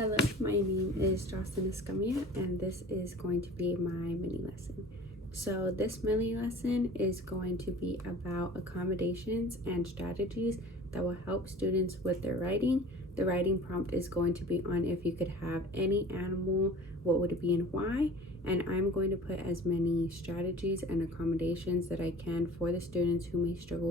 Hello, my name is Jocelyn Escamilla, and this is going to be my mini lesson. So this mini lesson is going to be about accommodations and strategies that will help students with their writing. The writing prompt is going to be on if you could have any animal, what would it be and why? And I'm going to put as many strategies and accommodations that I can for the students who may struggle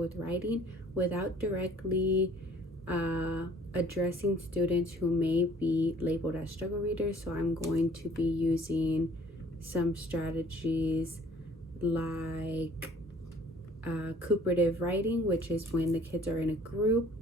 with writing without directly addressing students who may be labeled as struggle readers. So I'm going to be using some strategies like cooperative writing, which is when the kids are in a group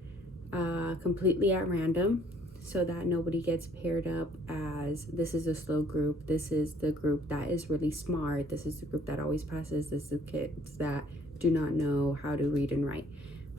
completely at random, so that nobody gets paired up as this is a slow group, this is the group that is really smart, this is the group that always passes, this is the kids that do not know how to read and write.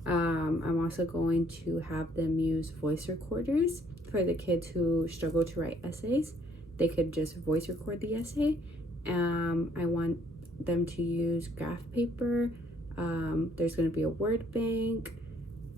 I'm also going to have them use voice recorders for the kids who struggle to write essays. They could just voice record the essay. I want them to use graph paper. There's going to be a word bank,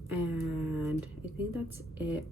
and I think that's it.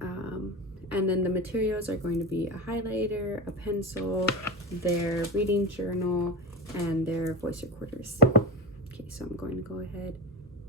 And then the materials are going to be a highlighter, a pencil, their reading journal, and their voice recorders. Okay, so I'm going to go ahead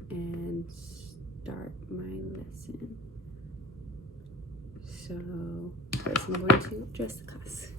and start my lesson. So first I'm going to address the class.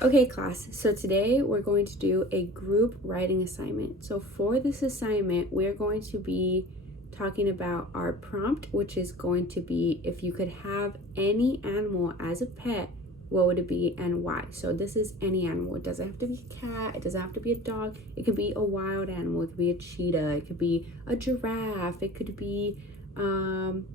Okay class, so today we're going to do a group writing assignment. So for this assignment, we're going to be talking about our prompt, which is going to be if you could have any animal as a pet, what would it be and why? So this is any animal. It doesn't have to be a cat, it doesn't have to be a dog, it could be a wild animal, it could be a cheetah, it could be a giraffe, it could be a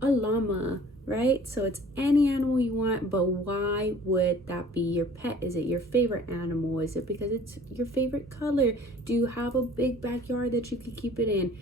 llama, right? So it's any animal you want, but why would that be your pet? Is it your favorite animal? Is it because it's your favorite color? Do you have a big backyard that you can keep it in?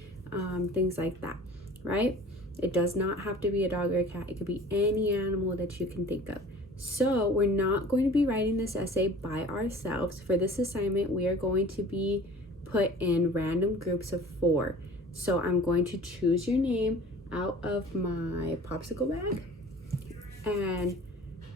Things like that, right? It does not have to be a dog or a cat. It could be any animal that you can think of. So we're not going to be writing this essay by ourselves. For this assignment, we are going to be put in random groups of 4. So I'm going to choose your name out of my popsicle bag, and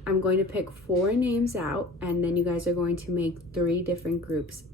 I'm going to pick 4 names out, and then you guys are going to make 3 different groups.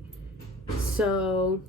So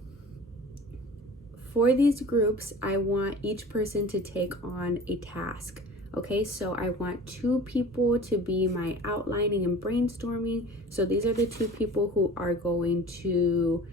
for these groups, I want each person to take on a task. Okay, so I want 2 people to be my outlining and brainstorming. So these are the 2 people who are going to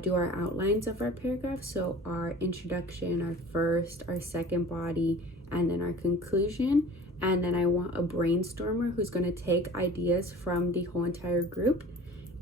do our outlines of our paragraph. So our introduction, our first, our second body, and then our conclusion. And then I want a brainstormer who's going to take ideas from the whole entire group,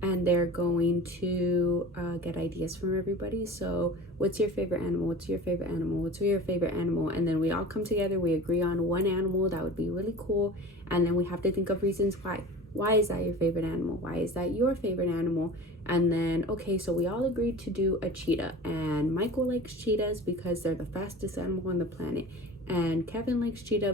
and they're going to get ideas from everybody. So what's your favorite animal? What's your favorite animal? What's your favorite animal? And then we all come together, we agree on one animal that would be really cool, and then we have to think of reasons why. Why is that your favorite animal? Why is that your favorite animal? And then, okay, so we all agreed to do a cheetah, and Michael likes cheetahs because they're the fastest animal on the planet, and Kevin likes cheetah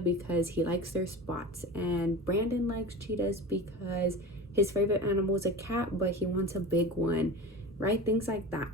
because he likes their spots, and Brandon likes cheetahs because his favorite animal is a cat, but he wants a big one, right? Things like that.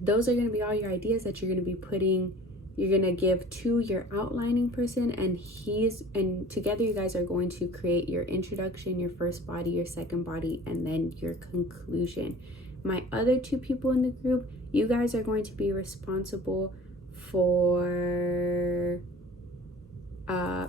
Those are going to be all your ideas that you're going to be putting, you're going to give to your outlining person, and together you guys are going to create your introduction, your first body, your second body, and then your conclusion. My other 2 people in the group, you guys are going to be responsible for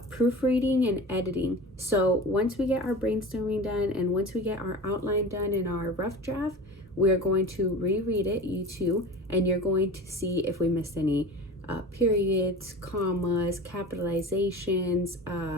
proofreading and editing. So once we get our brainstorming done and once we get our outline done in our rough draft, we're going to reread it, you 2, and you're going to see if we missed any periods, commas, capitalizations.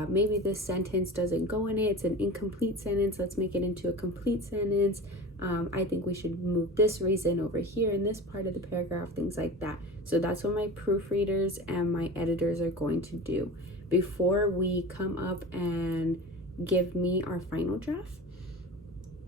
Maybe this sentence doesn't go in it, it's an incomplete sentence, let's make it into a complete sentence. I think we should move this reason over here in this part of the paragraph, things like that. So that's what my proofreaders and my editors are going to do before we come up and give me our final draft.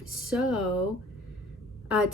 So I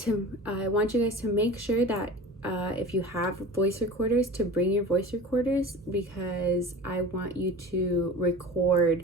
want you guys to make sure that if you have voice recorders, to bring your voice recorders, because I want you to record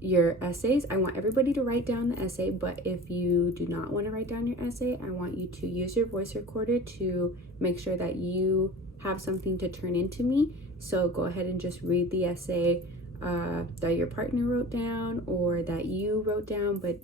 your essays. I want everybody to write down the essay, but if you do not want to write down your essay, I want you to use your voice recorder to make sure that you have something to turn into me. So go ahead and just read the essay that your partner wrote down or that you wrote down but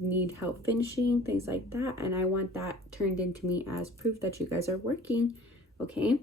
need help finishing, things like that. And I want that turned into me as proof that you guys are working, okay?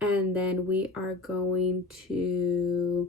And then we are going to,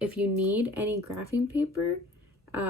if you need any graphing paper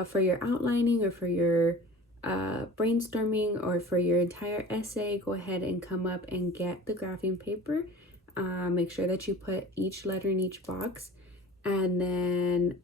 for your outlining or for your brainstorming or for your entire essay, go ahead and come up and get the graphing paper. Make sure that you put each letter in each box, and then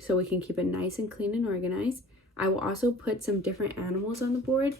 so we can keep it nice and clean and organized. I will also put some different animals on the board,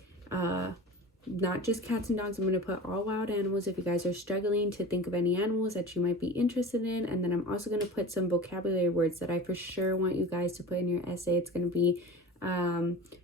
not just cats and dogs. I'm going to put all wild animals if you guys are struggling to think of any animals that you might be interested in. And then I'm also going to put some vocabulary words that I for sure want you guys to put in your essay. It's going to be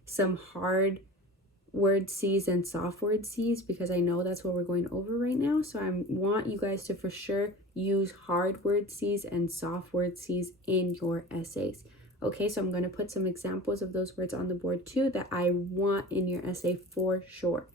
some hard word C's and soft word C's, because I know that's what we're going over right now. So I want you guys to for sure use hard word C's and soft word C's in your essays. Okay, so I'm going to put some examples of those words on the board too that I want in your essay for sure.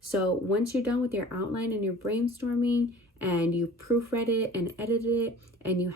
So once you're done with your outline and your brainstorming and you proofread it and edited it and you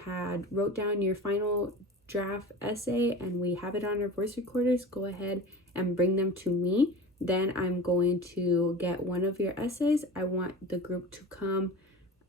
wrote down your final draft essay and we have it on our voice recorders, go ahead and bring them to me. Then I'm going to get one of your essays. I want the group to come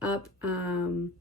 up and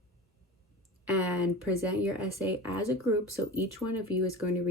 present your essay as a group. So each one of you is going to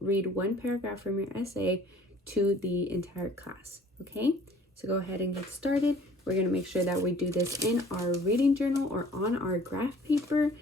read one paragraph from your essay to the entire class. Okay, so go ahead and get started. We're going to make sure that we do this in our reading journal or on our graph paper.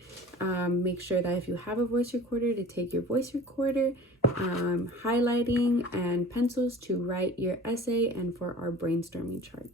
Make sure that if you have a voice recorder, to take your voice recorder, highlighting and pencils to write your essay, and for our brainstorming chart.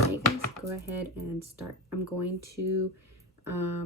Okay guys, go ahead and start. I'm going to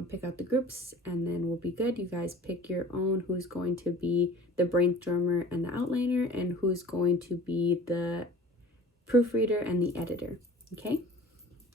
pick out the groups and then we'll be good. You guys pick your own, who's going to be the brainstormer and the outliner, and who's going to be the proofreader and the editor. Okay,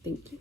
thank you.